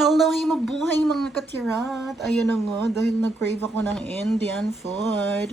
Hello, ay mabuhay mga katirat. Ayun na nga, dahil nag-crave ako ng Indian food.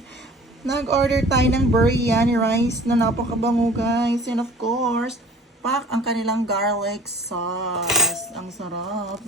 Nag-order tayo ng biryani rice na napakabango guys. And of course, pak ang kanilang garlic sauce. Ang sarap.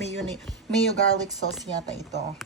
Mayo garlic sauce yata ito.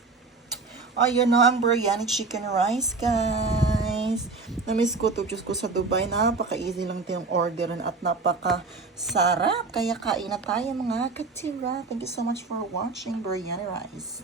Ayun na ang biryani chicken rice guys. Namiss ko to, Diyos ko sa Dubai. Napaka-easy lang ito yung orderan at napaka-sarap. Kaya kain na tayo mga katira. Thank you so much for watching biryani rice.